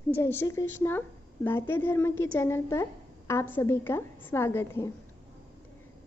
जय श्री कृष्णा। बातें धर्म के चैनल पर आप सभी का स्वागत है।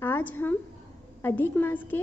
आज हम अधिक मास के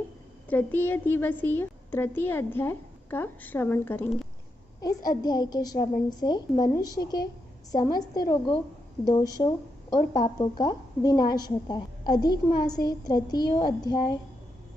तृतीय अध्याय का श्रवण करेंगे। इस अध्याय के श्रवण से मनुष्य के समस्त रोगों, दोषों और पापों का विनाश होता है। अधिक मास से तृतीय अध्याय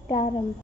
प्रारंभ।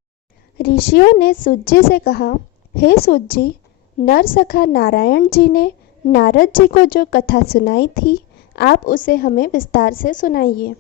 ऋषियों ने सूत जी से कहा, हे सूत जी, नरसखा नारायण जी ने नारद जी को जो कथा सुनाई थी, आप उसे हमें विस्तार से सुनाइए।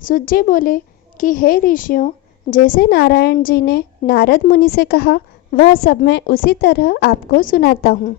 सूत जी बोले कि हे ऋषियों, जैसे नारायण जी ने नारद मुनि से कहा, वह सब मैं उसी तरह आपको सुनाता हूँ।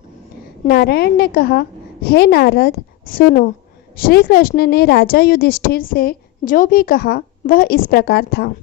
नारायण ने कहा, हे नारद, सुनो। श्री कृष्ण ने राजा युधिष्ठिर से जो भी कहा वह इस प्रकार था।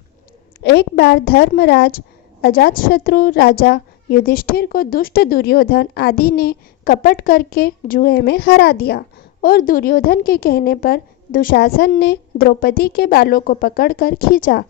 एक बार धर्मराज अजातशत्रु राजा युधिष्ठिर को दुष्ट दुर्योधन आदि ने कपट करके जुए में हरा दिया और दुर्योधन के कहने पर दुशासन ने द्रौपदी के बालों को पकड़कर खींचा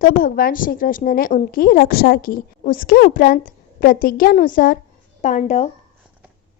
तो भगवान श्री कृष्ण ने उनकी रक्षा की। उसके उपरांत प्रतिज्ञानुसार पांडव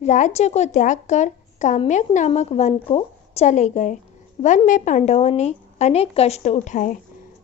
राज्य को त्याग कर काम्यक नामक वन को चले गए। वन में पांडवों ने अनेक कष्ट उठाए।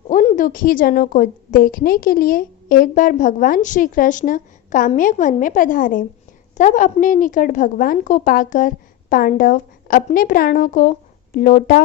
उन दुखी जनों को देखने के लिए एक बार भगवान श्री कृष्ण काम्यक वन में पधारे। तब अपने निकट भगवान को पाकर पांडव अपने प्राणों को लौटा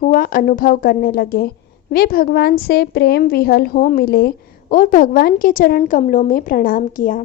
हुआ अनुभव करने लगे। वे भगवान से प्रेम विहल हो मिले और भगवान के चरण कमलों में प्रणाम किया।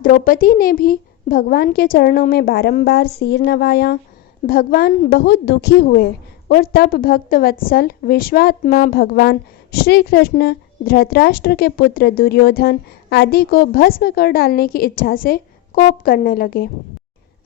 द्रौपदी ने भी भगवान के चरणों में बारंबार सिर नवाया। भगवान बहुत दुखी हुए और तब भक्त वत्सल विश्वात्मा भगवान श्री कृष्ण धृतराष्ट्र के पुत्र दुर्योधन आदि को भस्म कर डालने की इच्छा से कोप करने लगे।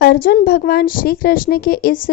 अर्जुन भगवान श्री कृष्ण के इस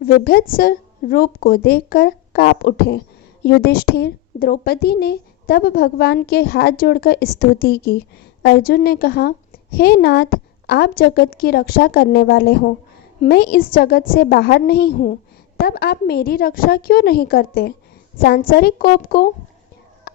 विभत्स रूप को देखकर कांप उठे। युधिष्ठिर, द्रौपदी ने तब भगवान के हाथ जोड़कर स्तुति की। अर्जुन ने कहा, हे नाथ, आप जगत की रक्षा करने वाले हो। मैं इस जगत से बाहर नहीं हूँ, तब आप मेरी रक्षा क्यों नहीं करते? सांसारिक कोप को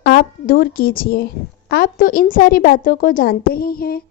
आप दूर कीजिए। आप तो इन सारी बातों को जानते ही हैं।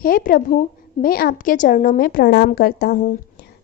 हे प्रभु, मैं आपके चरणों में प्रणाम करता हूँ।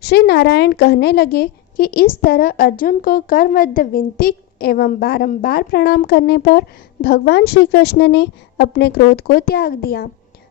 श्री नारायण कहने लगे कि इस तरह अर्जुन को करबद्ध विनती एवं बारंबार प्रणाम करने पर भगवान श्री कृष्ण ने अपने क्रोध को त्याग दिया।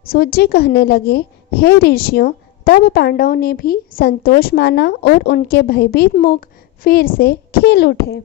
सूत जी कहने लगे, हे ऋषियों, तब पांडवों ने भी संतोष माना और उनके भयभीत मुख फिर से खिल उठे।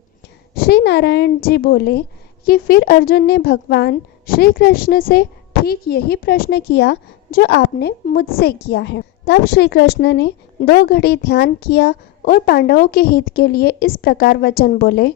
श्री नारायण जी बोले कि फिर अर्जुन ने भगवान श्री कृष्ण से ठीक यही प्रश्न किया जो आपने मुझसे किया है। तब श्री कृष्ण ने 2 घड़ी ध्यान किया और पांडवों के हित के लिए इस प्रकार वचन बोले।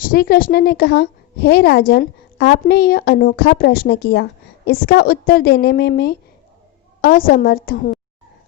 श्री कृष्ण ने कहा, हे राजन, आपने यह अनोखा प्रश्न किया, इसका उत्तर देने में मैं असमर्थ हूँ।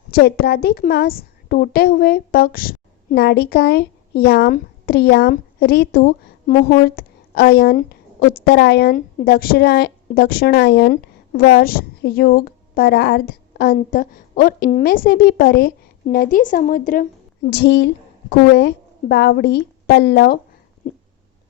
चैत्रादिक मास, टूटे हुए पक्ष, नाड़िकाएं, याम, त्रियाम, ऋतु, मुहूर्त, अयन, उत्तरायण, दक्षिणायन, वर्ष, युग, परार्ध, अंत और इनमें से भी परे नदी, समुद्र, झील, कुएं, बावड़ी, पल्लव,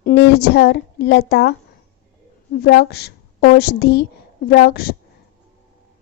निर्झर, लता, वृक्ष, औषधि वृक्ष,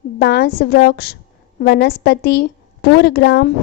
बांस वृक्ष, वनस्पति, पूरग्राम,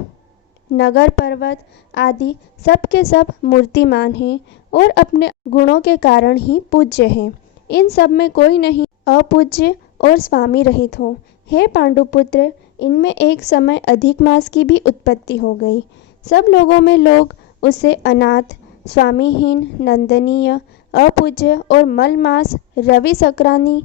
नगर, पर्वत आदि सब के सब मूर्तिमान हैं और अपने गुणों के कारण ही पूज्य हैं। इन सब में कोई नहीं अपूज्य और स्वामी रहित हो। हे पांडुपुत्र, इनमें एक समय अधिक मास की भी उत्पत्ति हो गई। सब लोगों में लोग उसे अनाथ, स्वामीहीन, नंदनीय, अपूज्य और मलमास, रवि सक्रानी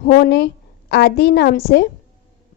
होने आदि नाम से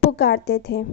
पुकारते थे।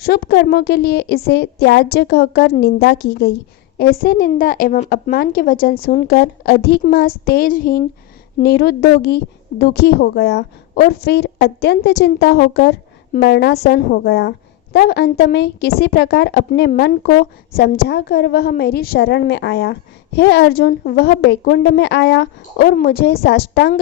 शुभ कर्मों के लिए इसे त्याज्य कहकर निंदा की गई। ऐसे निंदा एवं अपमान के वचन सुनकर अधिक मास तेजहीन, निरुद्योगी, दुखी हो गया और फिर अत्यंत चिंता होकर मरणासन हो गया। तब अंत में किसी प्रकार अपने मन को समझाकर वह मेरी शरण में आया। हे अर्जुन, वह बैकुंठ में आया और मुझे साष्टांग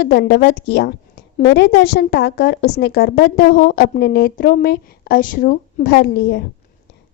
दंडवत किया। मेरे दर्शन पाकर उसने करबद्ध हो अपने नेत्रों में अश्रु भर लिए।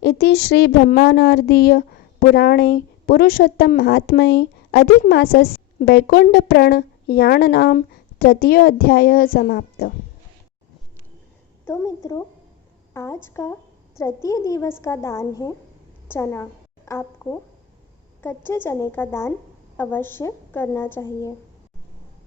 इति श्री ब्रह्मानंदीय पुराणे पुरुषोत्तम महात्म्ये अधिक मासस्य बैकुंठ प्रयाणानाम तृतीय अध्याय समाप्त। तो मित्रों, आज का तृतीय दिवस का दान है चना। आपको कच्चे चने का दान अवश्य करना चाहिए।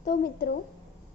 तो मित्रों,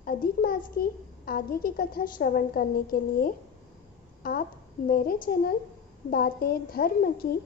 अधिक मास की आगे की कथा श्रवण करने के लिए आप मेरे चैनल बातें धर्म की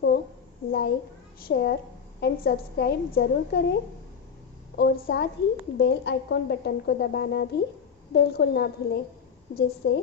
को लाइक, शेयर एंड सब्सक्राइब ज़रूर करें और साथ ही बेल आइकॉन बटन को दबाना भी बिल्कुल ना भूलें, जिससे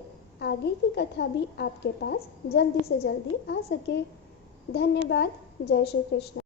आगे की कथा भी आपके पास जल्दी से जल्दी आ सके। धन्यवाद। जय श्री कृष्ण।